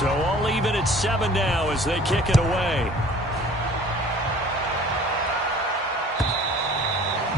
So all even at 7 now as they kick it away.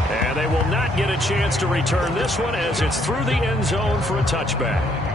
And they will not get a chance to return this one as it's through the end zone for a touchback.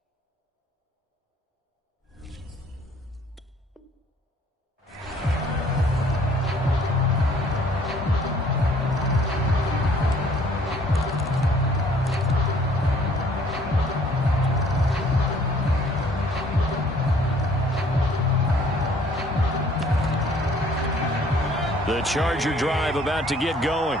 The Charger drive about to get going.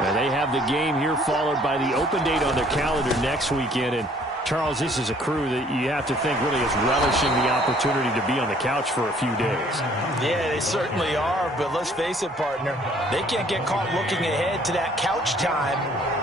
And they have the game here followed by the open date on their calendar next weekend. And Charles, this is a crew that you have to think really is relishing the opportunity to be on the couch for a few days. Yeah, they certainly are, but let's face it, partner, they can't get caught looking ahead to that couch time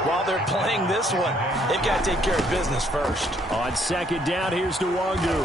while they're playing this one. They've got to take care of business first. On second down, here's Nwangu.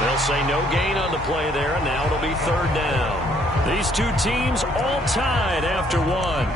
They'll say no gain on the play there, and now it'll be third down. These two teams all tied after one.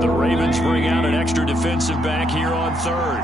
The Ravens bring out an extra defensive back here on third.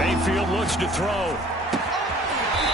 Mayfield looks to throw.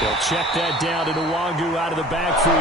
They'll check that down to Nwangu out of the backfield.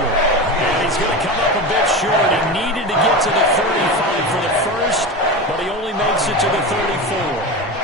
And he's going to come up a bit short. He needed to get to the 35 for the first, but he only makes it to the 34.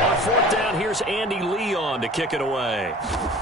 On fourth down, here's Andy Leon to kick it away.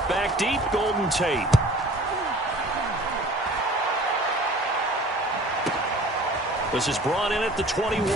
Back deep, Golden Tate. This is brought in at the 21.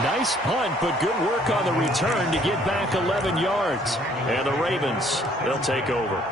Nice punt, but good work on the return to get back 11 yards. And the Ravens, they'll take over.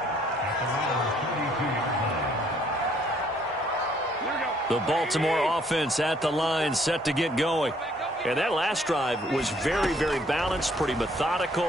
The Baltimore offense at the line, set to get going. And that last drive was very, very balanced, pretty methodical.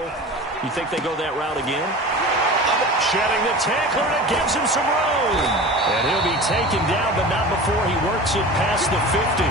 You think they go that route again? Shedding the tackler, and it gives him some room. And he'll be taken down, but not before he works it past the 50.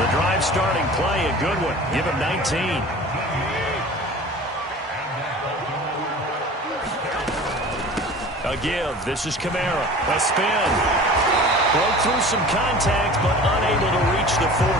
The drive starting play, a good one. Give him 19. A give. This is Kamara. A spin. Broke through some contact, but unable to reach the 40.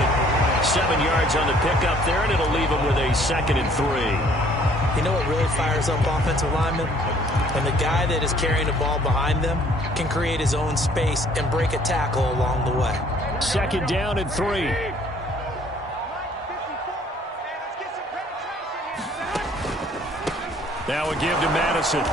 7 yards on the pickup there, and it'll leave him with a 2nd and 3. You know what really fires up offensive linemen? When the guy that is carrying the ball behind them can create his own space and break a tackle along the way. 2nd down and 3. Now a give to Madison.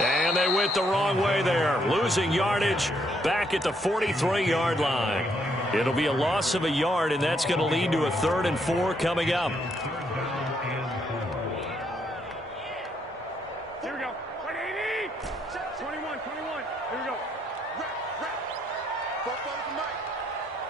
And they went the wrong way there. Losing yardage back at the 43-yard line. It'll be a loss of a yard, and that's going to lead to a 3rd and 4 coming up. Here we go. 180. 21. Here we go.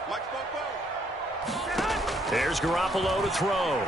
Mike's There's Garoppolo to throw.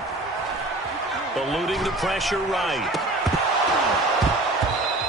Eluding the pressure right.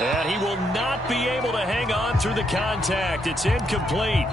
And he will not be able to hang on through the contact. It's incomplete.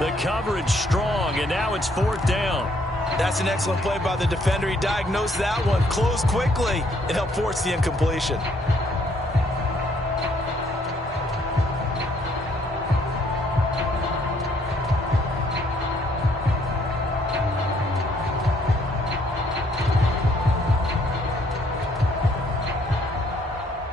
The coverage strong, and now it's 4th down. That's an excellent play by the defender. He diagnosed that one, closed quickly, and helped force the incompletion.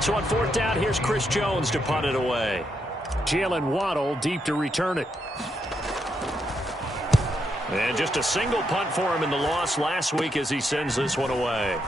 So on 4th down, here's Chris Jones to punt it away. Jalen Waddle deep to return it. And just a single punt for him in the loss last week as he sends this one away.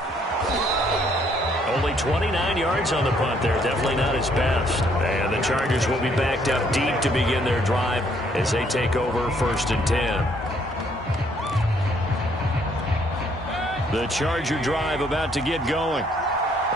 Only 29 yards on the punt there. Definitely not his best. And the Chargers will be backed up deep to begin their drive as they take over 1st and 10. The Charger drive about to get going.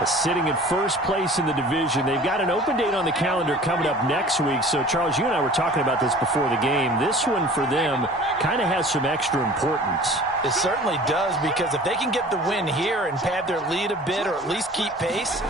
Sitting at first place in the division. They've got an open date on the calendar coming up next week. So, Charles, you and I were talking about this before the game. This one for them kind of has some extra importance. It certainly does, because if they can get the win here and pad their lead a bit or at least keep pace,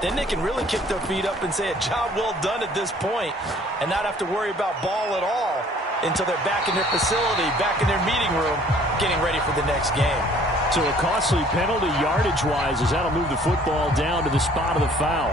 then they can really kick their feet up and say a job well done at this point and not have to worry about ball at all until they're back in their facility, back in their meeting room, getting ready for the next game. So a costly penalty yardage-wise, as that'll move the football down to the spot of the foul.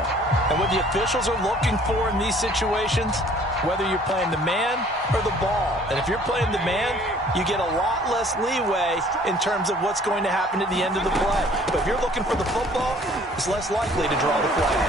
And what the officials are looking for in these situations, whether you're playing the man or the ball. And if you're playing the man, you get a lot less leeway in terms of what's going to happen at the end of the play. But if you're looking for the football, it's less likely to draw the flag.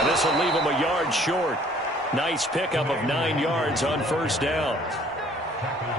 And this will leave them a yard short. Nice pickup of 9 yards on first down.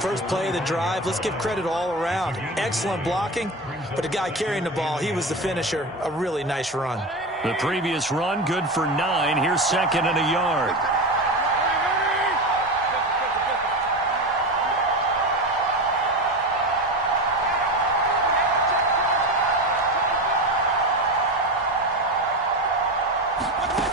First play of the drive, let's give credit all around. Excellent blocking, but the guy carrying the ball, he was the finisher. A really nice run. The previous run, good for 9. Here's second and a yard.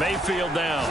Mayfield down.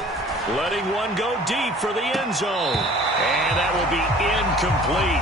Letting one go deep for the end zone. And that will be incomplete.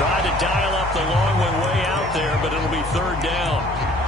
Tried to dial up the long one way out there, but it'll be third down.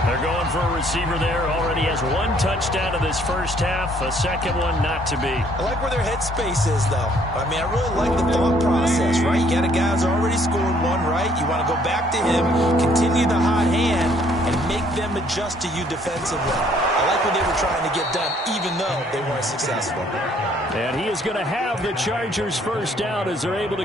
They're going for a receiver there. Already has 1 touchdown in this first half. A second one not to be. I like where their headspace is, though. I mean, I really like the thought process, right? You got a guy who's already scored one, right? You want to go back to him, continue the hot hand, and make them adjust to you defensively. I like what they were trying to get done, even though they weren't successful. And he is going to have the Chargers first down as they're able to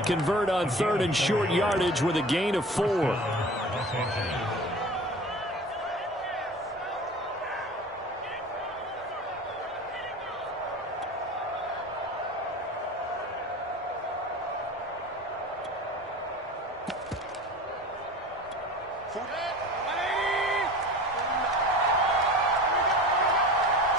convert on third and short yardage with a gain of 4.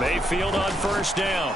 Mayfield on first down.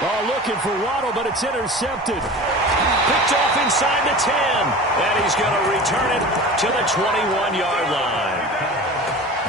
Oh, looking for Waddle, but it's intercepted. Picked off inside the 10. And he's going to return it to the 21-yard line.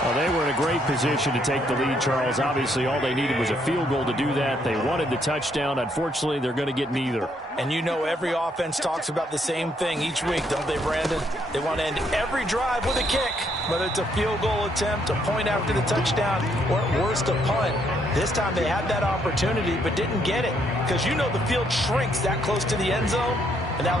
Well, they were in a great position to take the lead, Charles. Obviously, all they needed was a field goal to do that. They wanted the touchdown. Unfortunately, they're going to get neither. And you know every offense talks about the same thing each week, don't they, Brandon? They want to end every drive with a kick, whether it's a field goal attempt, a point after the touchdown, or at worst, a punt. This time they had that opportunity but didn't get it, because you know the field shrinks that close to the end zone, and that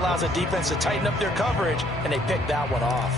allows the defense to tighten up their coverage, and they picked that one off.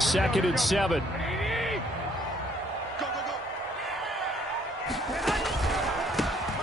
Second and 7.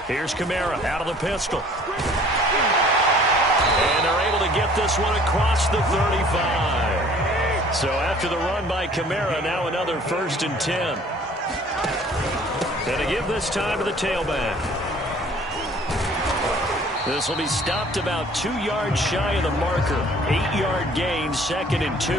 Here's Kamara out of the pistol. And they're able to get this one across the 35. So after the run by Kamara, now another first and 10. Going to give this time to the tailback. This will be stopped about 2 yards shy of the marker. 8-yard gain, second and 2.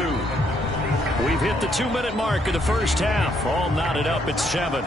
We've hit the 2-minute mark of the first half. All knotted up at 7.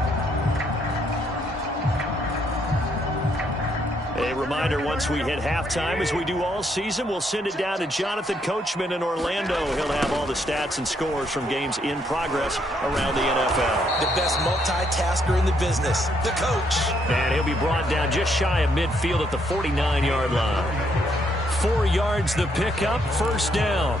A reminder, once we hit halftime, as we do all season, we'll send it down to Jonathan Coachman in Orlando. He'll have all the stats and scores from games in progress around the NFL. The best multitasker in the business, the coach. And he'll be brought down just shy of midfield at the 49-yard line. 4 yards the pickup, first down.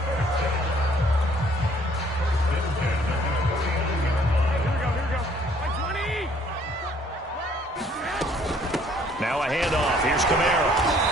Now a handoff. Here's Kamara.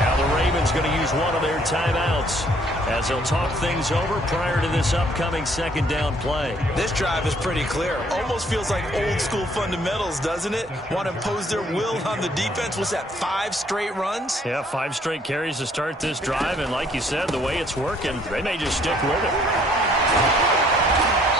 Now the Ravens going to use one of their timeouts as they'll talk things over prior to this upcoming second down play. This drive is pretty clear. Almost feels like old school fundamentals, doesn't it? Want to impose their will on the defense. Was that 5 straight runs? Yeah, 5 straight carries to start this drive, and like you said, the way it's working, they may just stick with it.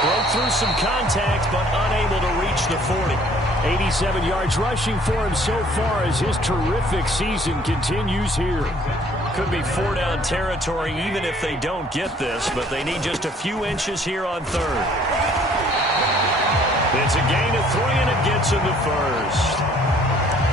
Broke through some contact, but unable to reach the 40. 87 yards rushing for him so far as his terrific season continues here. could be four-down territory even if they don't get this, but they need just a few inches here on third. It's a gain of 3, and it gets them to first.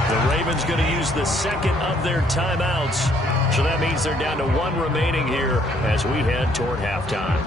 The Ravens going to use the second of their timeouts, so that means they're down to 1 remaining here as we head toward halftime.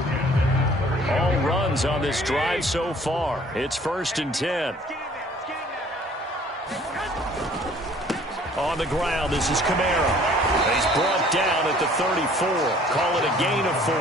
All runs on this drive so far. It's 1st and 10. On the ground, this is Kamara. He's brought down at the 34. Call it a gain of 4.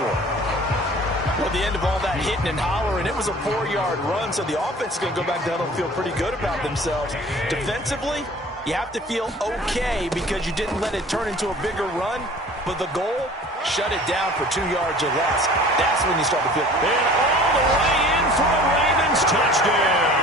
Well, at the end of all that hitting and hollering, it was a 4-yard run, so the offense is going to go back down and feel pretty good about themselves. Defensively, you have to feel okay because you didn't let it turn into a bigger run, but the goal, shut it down for 2 yards or less. That's when you start to feel. And all the way in for a Ravens touchdown.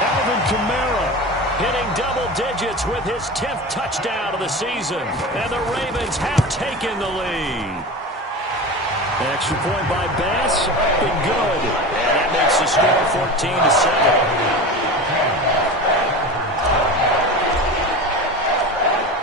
Alvin Kamara hitting double digits with his 10th touchdown of the season. And the Ravens have taken the lead. Extra point by Bass, up and good. And that makes the score 14-7.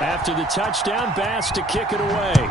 After the touchdown, Bass to kick it away.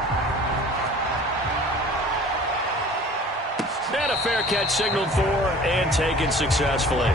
And a fair catch signaled for and taken successfully.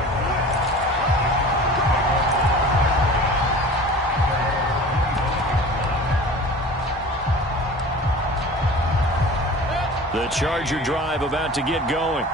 The Charger drive about to get going.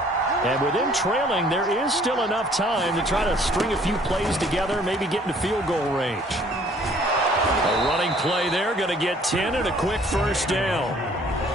And with them trailing, there is still enough time to try to string a few plays together, maybe get into field goal range. A running play there, going to get 10 and a quick first down.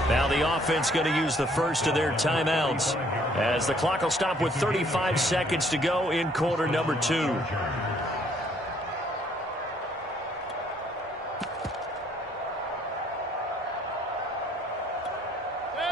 Now the offense going to use the first of their timeouts as the clock will stop with 35 seconds to go in quarter number 2.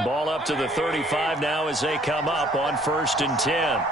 Ball up to the 35 now as they come up on 1st and 10.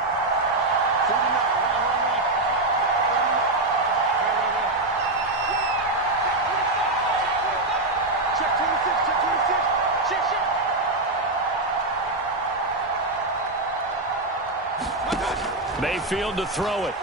Mayfield to throw it.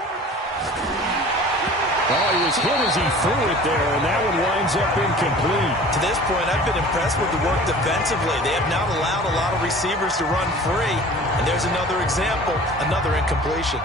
Oh, he was hit as he threw it there, and that one winds up incomplete. To this point, I've been impressed with the work defensively. They have not allowed a lot of receivers to run free, and there's another example, another incompletion.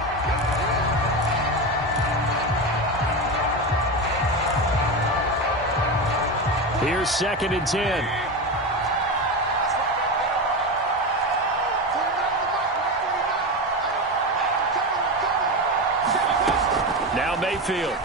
Here's 2nd and 10. Now Mayfield.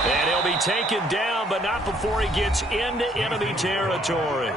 And he'll be taken down, but not before he gets into enemy territory.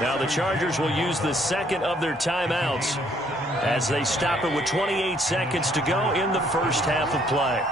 Now the Chargers will use the second of their timeouts as they stop it with 28 seconds to go in the first half of play.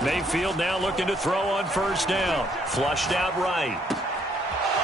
Mayfield now looking to throw on 1st down. Flushed out right.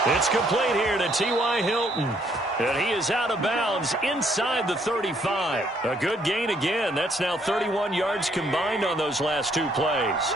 It's complete here to T.Y. Hilton. And he is out of bounds inside the 35. A good gain again. That's now 31 yards combined on those last 2 plays.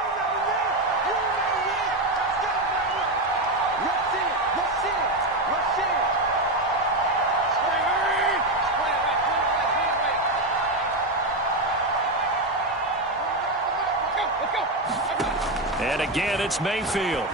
And again, it's Mayfield.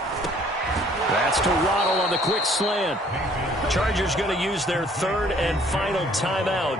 That's to Waddle on the quick slant. Chargers going to use their 3rd and final timeout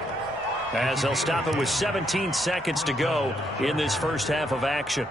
as they'll stop it with 17 seconds to go in this first half of action.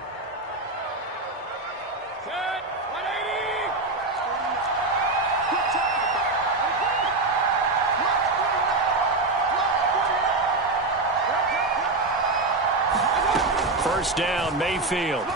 First down, Mayfield.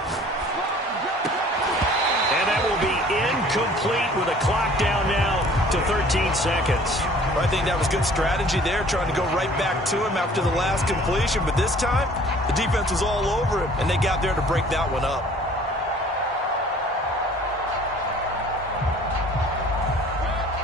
Will be incomplete with a clock down now to 13 seconds. I think that was good strategy there, trying to go right back to him after the last completion. But this time, the defense was all over him, and they got there to break that one up.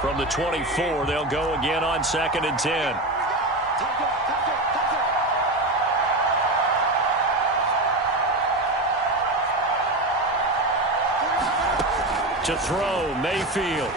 From the 24, they'll go again on 2nd and 10. To throw, Mayfield.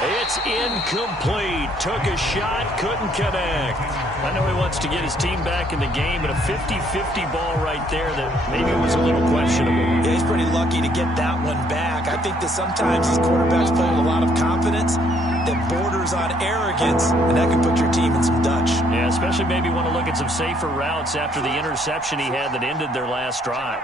It's incomplete. Took a shot, couldn't connect. I know he wants to get his team back in the game, but a 50-50 ball right there that maybe was a little questionable. Yeah, he's pretty lucky to get that one back. I think that sometimes these quarterbacks play with a lot of confidence that borders on arrogance, and that can put your team in some Dutch. Yeah, especially maybe want to look at some safer routes after the interception he had that ended their last drive.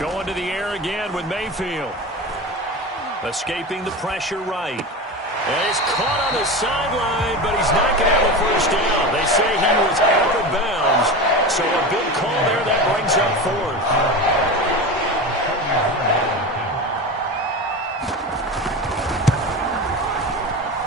Going to the air again with Mayfield. Escaping the pressure right. And he's caught on the sideline, but he's not going to have a first down. They say he was out of bounds. So a big call there that brings up fourth.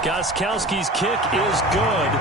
Gostkowski's kick is good,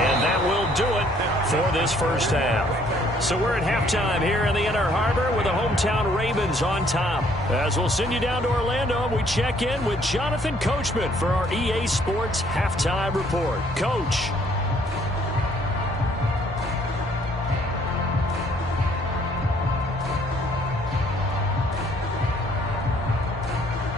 and that will do it for this first half. So we're at halftime here in the Inner Harbor with the hometown Ravens on top. As we'll send you down to Orlando, we check in with Jonathan Coachman for our EA Sports Halftime Report. Coach.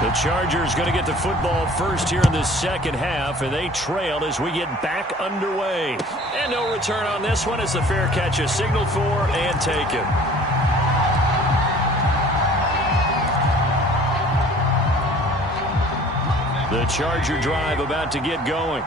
The Chargers going to get the football first here in this second half, and they trailed as we get back underway. And no return on this one as the fair catch is signaled for and taken. The Charger drive about to get going.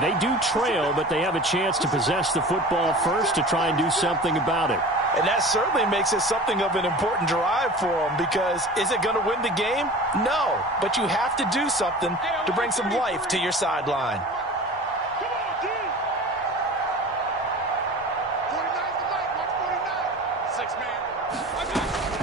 They do trail, but they have a chance to possess the football first to try and do something about it. And that certainly makes it something of an important drive for them, because is it going to win the game? No, but you have to do something to bring some life to your sideline.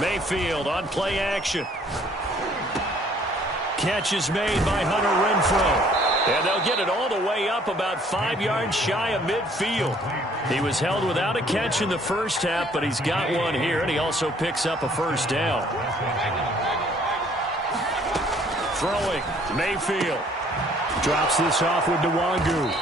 Mayfield on play action. Catch is made by Hunter Renfrow. And they'll get it all the way up about 5 yards shy of midfield. He was held without a catch in the first half, but he's got one here, and he also picks up a first down. Throwing, Mayfield. Drops this off with Nwangu.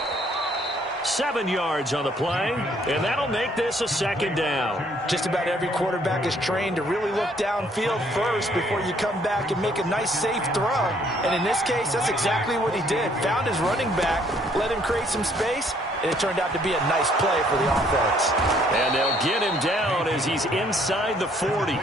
7 yards on the play, and that'll make this a second down. Just about every quarterback is trained to really look downfield first before you come back and make a nice, safe throw. And in this case, that's exactly what he did. Found his running back, let him create some space, and it turned out to be a nice play for the offense. And they'll get him down as he's inside the 40.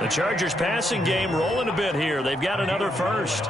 The Chargers passing game rolling a bit here. They've got another first.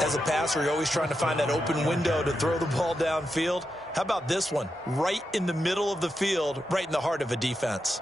As a passer, you're always trying to find that open window to throw the ball downfield. How about this one? Right in the middle of the field, right in the heart of a defense.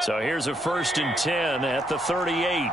So here's a 1st and 10 at the 38.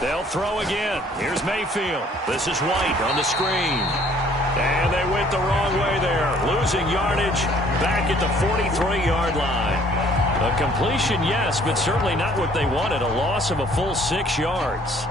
They'll throw again. Here's Mayfield. This is White on the screen. And they went the wrong way there. Losing yardage back at the 43-yard line. A completion, yes, but certainly not what they wanted. A loss of a full 6 yards.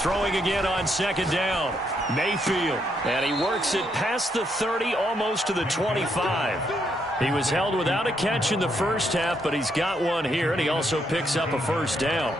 Throwing again on second down. Mayfield. And he works it past the 30, almost to the 25. He was held without a catch in the first half, but he's got one here, and he also picks up a first down.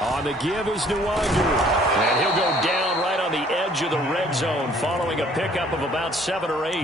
On the give is Nwangu. And he'll go down right on the edge of the red zone following a pickup of about 7 or 8.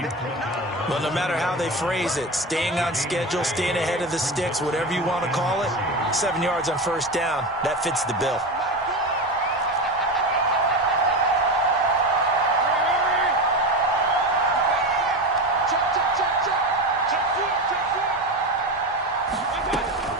Well, no matter how they phrase it, staying on schedule, staying ahead of the sticks, whatever you want to call it, 7 yards on first down, that fits the bill.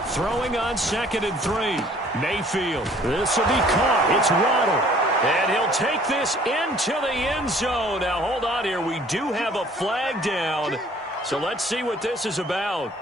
Throwing on 2nd and 3. Mayfield. This will be caught. It's Waddle. And he'll take this into the end zone. Now, hold on here. We do have a flag down. So let's see what this is about.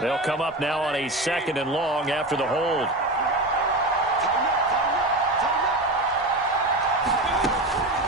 They'll come up now on a 2nd and long after the hold.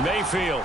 Mayfield.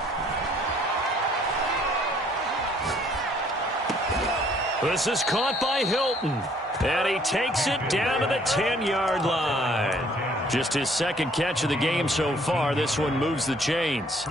This is caught by Hilton. And he takes it down to the 10-yard line. Just his second catch of the game so far. This one moves the chains.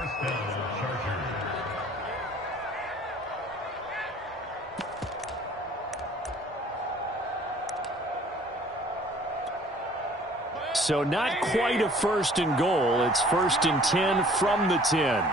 So not quite a first and goal. It's first and 10 from the 10.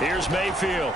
Here's Mayfield.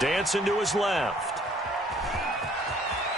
Dancing to his left.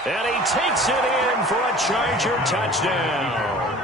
And he takes it in for a Charger touchdown.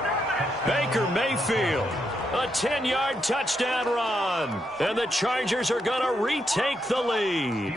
Baker Mayfield, a 10-yard touchdown run. And the Chargers are going to retake the lead.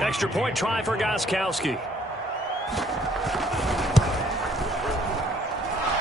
Extra point try for Gostkowski.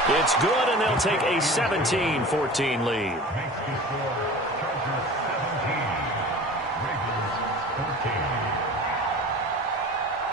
It's good, and they'll take a 17-14 lead.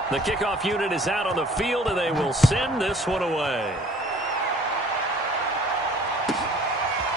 The kickoff unit is out on the field, and they will send this one away.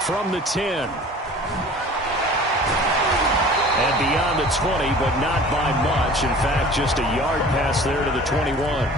From the 10. And beyond the 20, but not by much. In fact, just a yard pass there to the 21.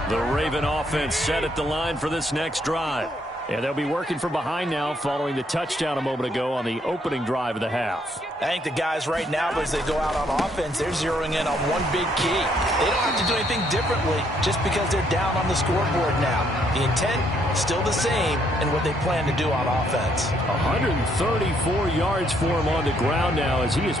The Raven offense set at the line for this next drive. And they'll be working from behind now following the touchdown a moment ago on the opening drive of the half. I think the guys right now, as they go out on offense, they're zeroing in on one big key. They don't have to do anything differently just because they're down on the scoreboard now. The intent, still the same, and what they plan to do on offense. 134 yards for him on the ground now, as he has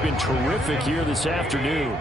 been terrific here this afternoon.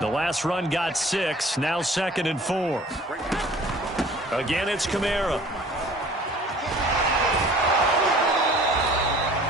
The last run got 6, now 2nd and 4. Again, it's Kamara.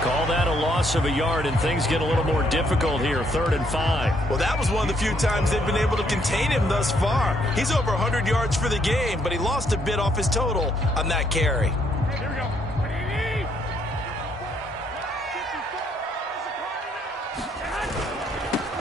Call that a loss of a yard, and things get a little more difficult here, 3rd and 5. Well, that was one of the few times they've been able to contain him thus far. He's over 100 yards for the game, but he lost a bit off his total on that carry. Here we go.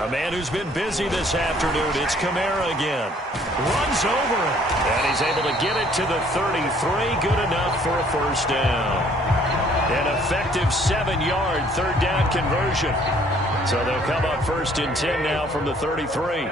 A man who's been busy this afternoon. It's Kamara again. Runs over him, and he's able to get it to the 33. Good enough for a first down. An effective 7-yard 3rd down conversion. So they'll come up 1st and 10 now from the 33. 21.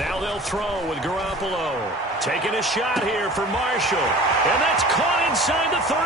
Now they'll throw with Garoppolo. Taking a shot here for Marshall. And that's caught inside the 35.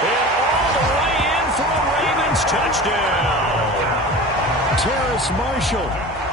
And all the way in for a Ravens touchdown. Terrace Marshall,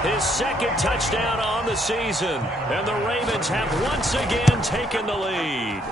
his 2nd touchdown on the season. And the Ravens have once again taken the lead.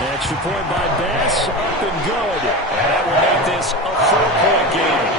Extra point by Bass, up and good. And that will make this a 4-point game.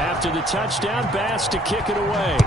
After the touchdown, Bass to kick it away.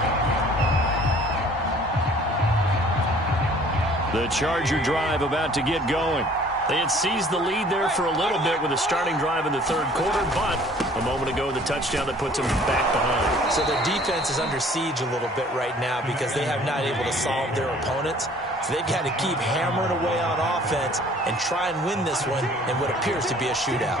The Charger drive about to get going. They had seized the lead there for a little bit with a starting drive in the 3rd quarter, but a moment ago, the touchdown that puts them back behind. So their defense is under siege a little bit right now because they have not able to solve their opponents. So they've got to keep hammering away on offense and try and win this one in what appears to be a shootout.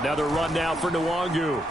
Another run now for Nwangu.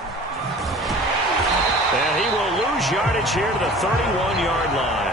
And he will lose yardage here to the 31-yard line.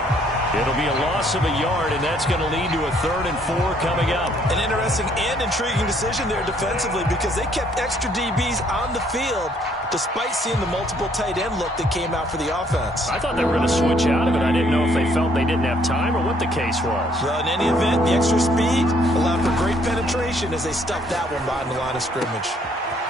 It'll be a loss of a yard, and that's going to lead to a 3rd and 4 coming up. An interesting and intriguing decision there defensively because they kept extra DBs on the field despite seeing the multiple tight end look that came out for the offense. I thought they were going to switch out of it. I didn't know if they felt they didn't have time or what the case was. Well, in any event, the extra speed allowed for great penetration as they stuffed that one behind the line of scrimmage.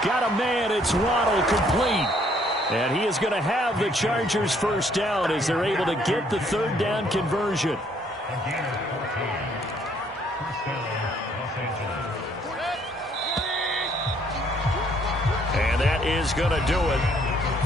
Got a man. It's Waddle complete. And he is going to have the Chargers' first down as they're able to get the 3rd down conversion. And that is going to do it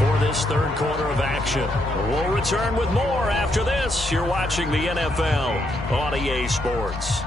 for this third quarter of action. We'll return with more after this. You're watching the NFL on EA Sports.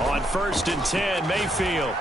On 1st and 10, Mayfield.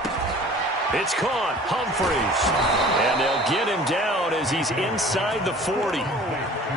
It's caught. Humphreys. And they'll get him down as he's inside the 40.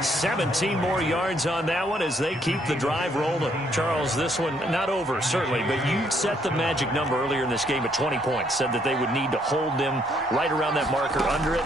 17 more yards on that one as they keep the drive rolling. Charles, this one not over, certainly, but you set the magic number earlier in this game at 20 points. Said that they would need to hold them right around that marker under it.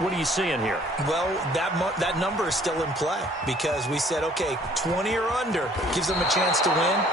What are you seeing here? Well, that number is still in play because we said, okay, 20 or under gives them a chance to win.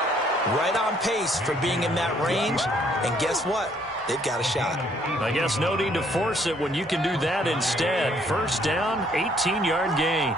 Right on pace for being in that range. And guess what? They've got a shot. I guess no need to force it when you can do that instead. 1st down, 18-yard gain.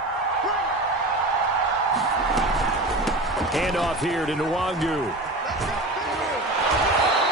Handoff here to Nwangu.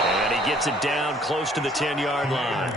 And he gets it down close to the 10-yard line.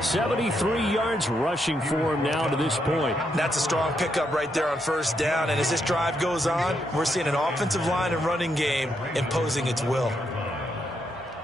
73 yards rushing for him now to this point. That's a strong pickup right there on 1st down. And as this drive goes on, we're seeing an offensive line and running game imposing its will.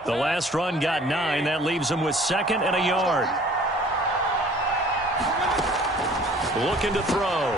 The last run got 9. That leaves him with 2nd and a yard. Looking to throw.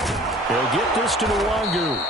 He'll get this to Nwangu.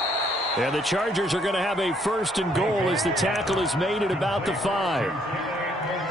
And the Chargers are going to have a 1st and goal as the tackle is made at about the 5.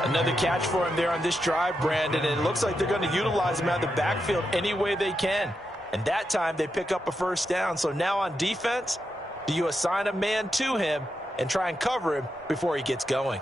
Another catch for him there on this drive, Brandon, and it looks like they're going to utilize him out of the backfield any way they can. And that time they pick up a 1st down. So now on defense, do you assign a man to him and try and cover him before he gets going?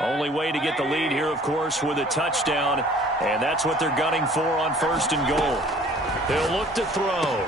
Only way to get the lead here, of course, with a touchdown, and that's what they're gunning for on 1st and goal. They'll look to throw.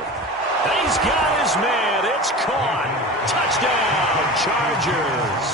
He's got his man. It's caught. Touchdown, Chargers.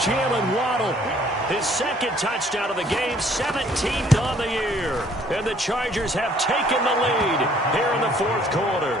Jalen Waddle, his 2nd touchdown of the game, 17th on the year. And the Chargers have taken the lead here in the 4th quarter.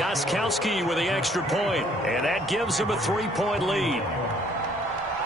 Gostkowski with the extra point, and that gives him a 3-point lead.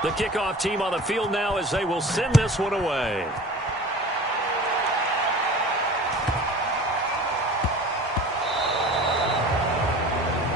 The kickoff team on the field now as they will send this one away.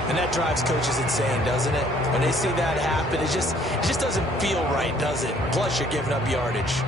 And that drives coaches insane, doesn't it? When they see that happen, it just doesn't feel right, does it? Plus, you're giving up yardage.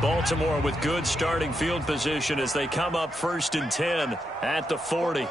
Baltimore with good starting field position as they come up 1st and 10 at the 40.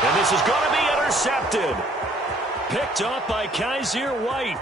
And this is going to be intercepted. Picked up by Kaiser White.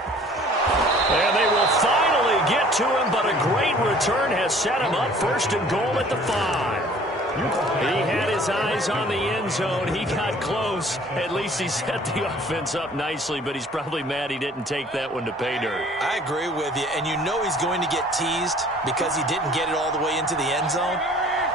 And they will finally get to him, but a great return has set him up 1st and goal at the 5. He had his eyes on the end zone. He got close. At least he set the offense up nicely, but he's probably mad he didn't take that one to pay dirt. I agree with you, and you know he's going to get teased because he didn't get it all the way into the end zone.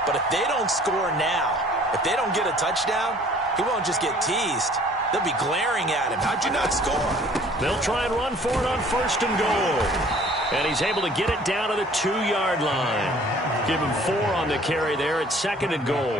But if they don't score now, if they don't get a touchdown, he won't just get teased. They'll be glaring at him. How'd you not score? They'll try and run for it on 1st and goal. And he's able to get it down to the 2-yard line. Give him 4 on the carry there at 2nd and goal.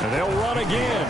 And they'll run again.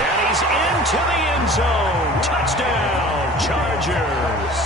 And he's into the end zone. Touchdown, Chargers.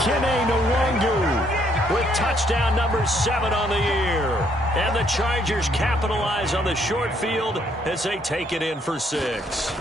Kene Nwangu with touchdown number 7 on the year. And the Chargers capitalize on the short field as they take it in for 6.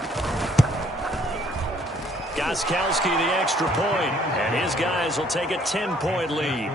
Gostkowski the extra point, and his guys will take a 10-point lead.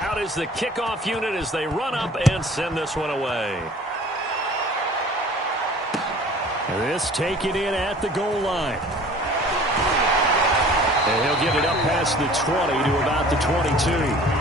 Out is the kickoff unit as they run up and send this one away. This taken in at the goal line. And he'll get it up past the 20 to about the 22.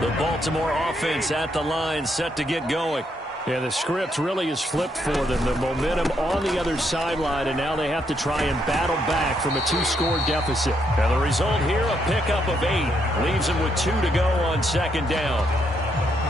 The Baltimore offense at the line set to get going. Yeah, the script really is flipped for them. The momentum on the other sideline, and now they have to try and battle back from a 2-score deficit. And the result here, a pickup of 8. Leaves them with 2 to go on second down.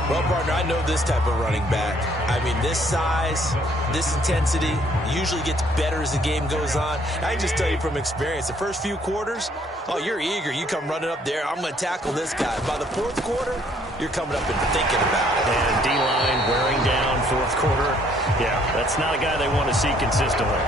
Well, partner, I know this type of running back. I mean, this size, this intensity usually gets better as the game goes on. I can just tell you from experience, the first few quarters, oh, you're eager. You come running up there, I'm going to tackle this guy. By the fourth quarter, you're coming up and thinking about it. And D-line wearing down fourth quarter. Yeah, that's not a guy they want to see consistently.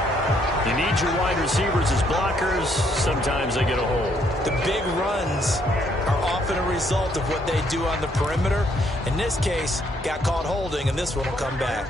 You need your wide receivers as blockers. Sometimes they get a hold. The big runs are often a result of what they do on the perimeter. In this case, got caught holding, and this one will come back.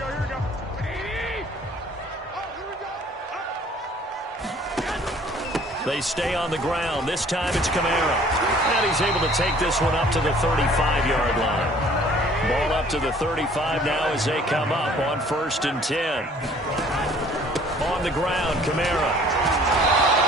They stay on the ground. This time it's Kamara. And he's able to take this one up to the 35-yard line. Ball up to the 35 now as they come up on 1st and 10. On the ground, Kamara.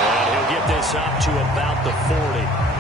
And he'll get this up to about the 40.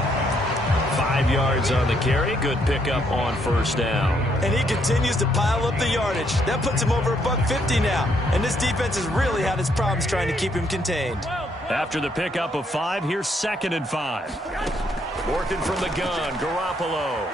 5 yards on the carry. Good pickup on 1st down. And he continues to pile up the yardage. That puts him over $150 now. And this defense has really had its problems trying to keep him contained. After the pickup of 5, here's 2nd and 5. Working from the gun, Garoppolo.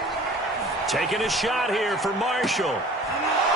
Taking a shot here for Marshall.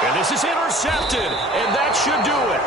And this is intercepted, and that should do it.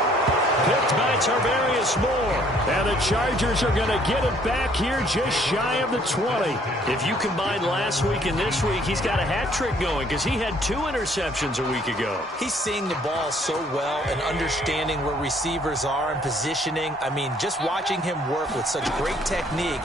Picked by Tarvarius Moore. And the Chargers are going to get it back here just shy of the 20. If you combine last week and this week, he's got a hat trick going because he had 2 interceptions a week ago. He's seeing the ball so well and understanding where receivers are and positioning. I mean, just watching him work with such great technique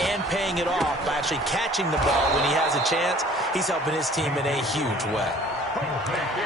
and paying it off by actually catching the ball when he has a chance, he's helping his team in a huge way.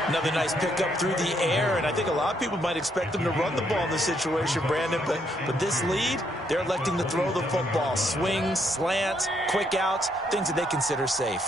Another nice pickup through the air, and I think a lot of people might expect them to run the ball in this situation, Brandon, but this lead, they're electing to throw the football. Swings, slants, quick outs, things that they consider safe.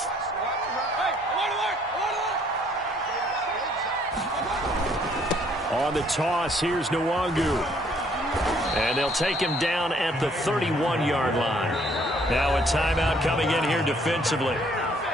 On the toss, here's Nwangu. And they'll take him down at the 31-yard line. Now a timeout coming in here defensively,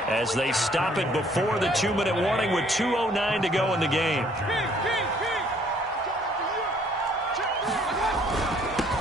as they stop it before the 2-minute warning with 2:09 to go in the game.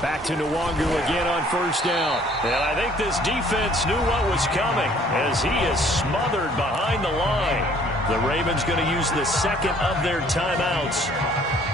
Back to Nwangu again on 1st down. And I think this defense knew what was coming as he is smothered behind the line. The Ravens going to use the 2nd of their timeouts.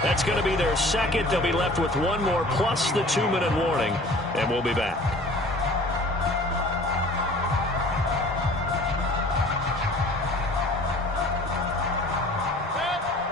That's going to be their 2nd. They'll be left with 1 more plus the 2-minute warning, and we'll be back.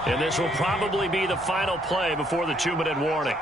And this will probably be the final play before the 2-minute warning.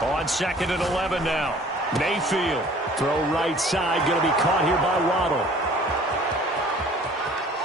On 2nd and 11 now. Mayfield. Throw right side. Going to be caught here by Waddle.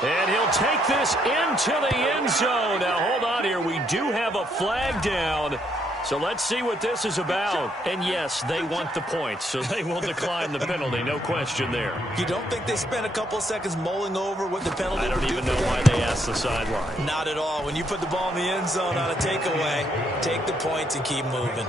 And he'll take this into the end zone. Now, hold on here. We do have a flag down. So let's see what this is about. And yes, they want the points, so they will decline the penalty. No question there. You don't think they spent a couple of seconds mulling over what the penalty would do? I don't even know why they asked the sideline. Not at all. When you put the ball in the end zone on a takeaway, take the points and keep moving.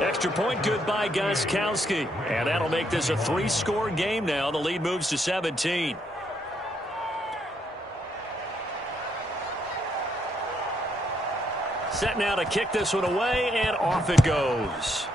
Extra point good by Gostkowski. And that'll make this a 3-score game now. The lead moves to 17. Set now to kick this one away, and off it goes.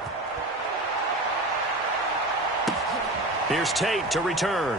Here's Tate to return.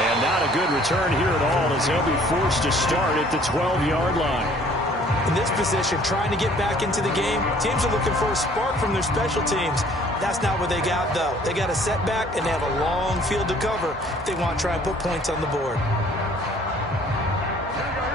And not a good return here at all, as they'll be forced to start at the 12-yard line. In this position, trying to get back into the game, teams are looking for a spark from their special teams. That's not what they got, though. They got a setback, and they have a long field to cover if they want to try and put points on the board.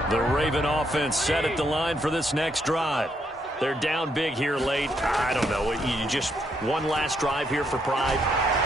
The Raven offense set at the line for this next drive. They're down big here late. I don't know. You just one last drive here for pride.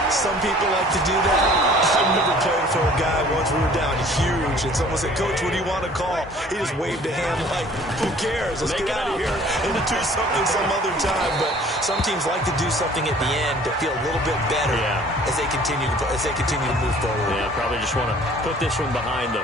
Some people like to do that. I remember playing for a guy once. We were down huge, and someone said, "Coach, what do you want to call?" He just waved a hand like, "Who cares? Let's get out of here and do something some other time." But some teams like to do something at the end to feel a little bit better as they continue to move forward. Yeah, probably just want to put this one behind them.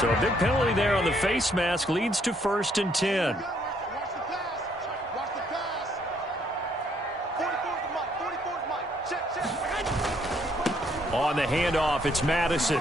So a big penalty there on the face mask leads to 1st and 10. Watch the pass. Watch the pass. 44's the mic. 44's mic. Check. On the handoff, it's Madison.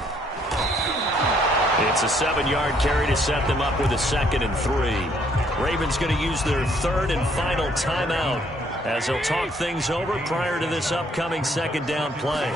It's a 7-yard carry to set them up with a 2nd and 3. Ravens going to use their 3rd and final timeout as they'll talk things over prior to this upcoming 2nd down play.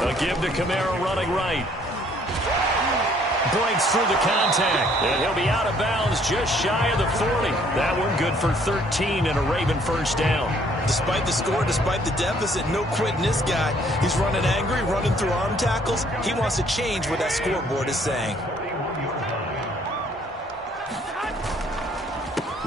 A give to Kamara running right. Breaks through the contact, and he'll be out of bounds just shy of the 40. That one good for 13 and a Raven 1st down. Despite the score, despite the deficit, no quitting this guy. He's running angry, running through arm tackles. He wants to change what that scoreboard is saying.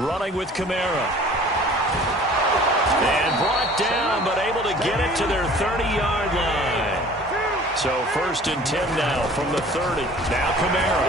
Running with Kamara. And brought down, but able to get it to their 30-yard line. So 1st and 10 now from the 30. Now Kamara.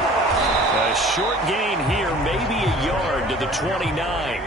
A short gain here, maybe a yard to the 29.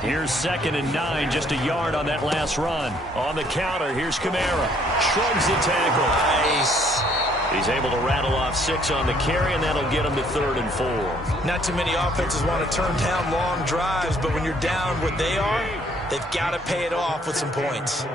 Here's 2nd and 9, just a yard on that last run. On the counter, here's Kamara. Shrugs the tackle. Nice. He's able to rattle off 6 on the carry, and that'll get him to 3rd and 4. Not too many offenses want to turn down long drives, but when you're down what they are, they've got to pay it off with some points.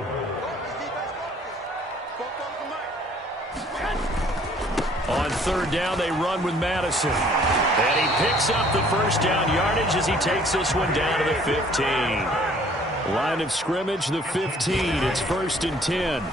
On 3rd down, they run with Madison. And he picks up the 1st down yardage as he takes this one down to the 15. Line of scrimmage, the 15. It's 1st and 10.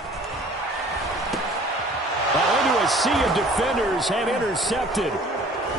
Into a sea of defenders and intercepted.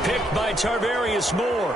Picked by Tarvarius Moore.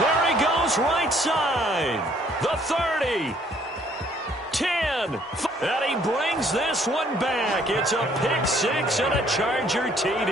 There he goes, right side. The 30. 10. And he brings this one back. It's a pick 6 and a Charger TD.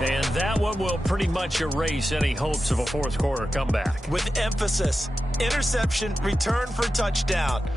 And that one will pretty much erase any hopes of a 4th quarter comeback. With emphasis, interception, return for touchdown.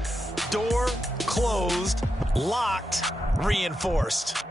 Door closed, locked, reinforced.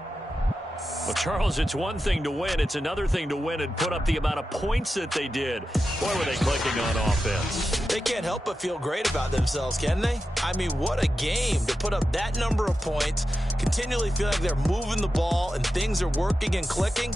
Well, Charles, it's one thing to win. It's another thing to win and put up the amount of points that they did. Boy, were they clicking on offense. They can't help but feel great about themselves, can they? I mean, what a game to put up that number of points, continually feel like they're moving the ball and things are working and clicking.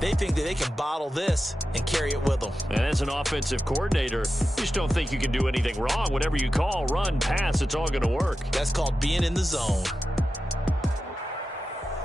They think that they can bottle this and carry it with them. And as an offensive coordinator, you just don't think you can do anything wrong. Whatever you call, run, pass, it's all going to work. That's called being in the zone.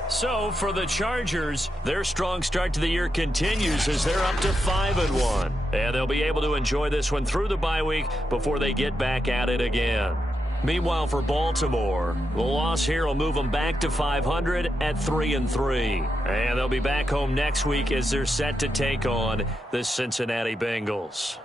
So, for the Chargers, their strong start to the year continues as they're up to 5-1. And they'll be able to enjoy this one through the bye week before they get back at it again. Meanwhile, for Baltimore, the loss here will move them back to 500 at 3-3. And they'll be back home next week as they're set to take on the Cincinnati Bengals.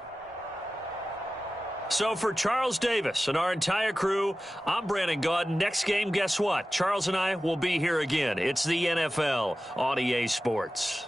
So for Charles Davis and our entire crew, I'm Brandon Gaudin. Next game, guess what? Charles and I will be here again. It's the NFL on EA Sports.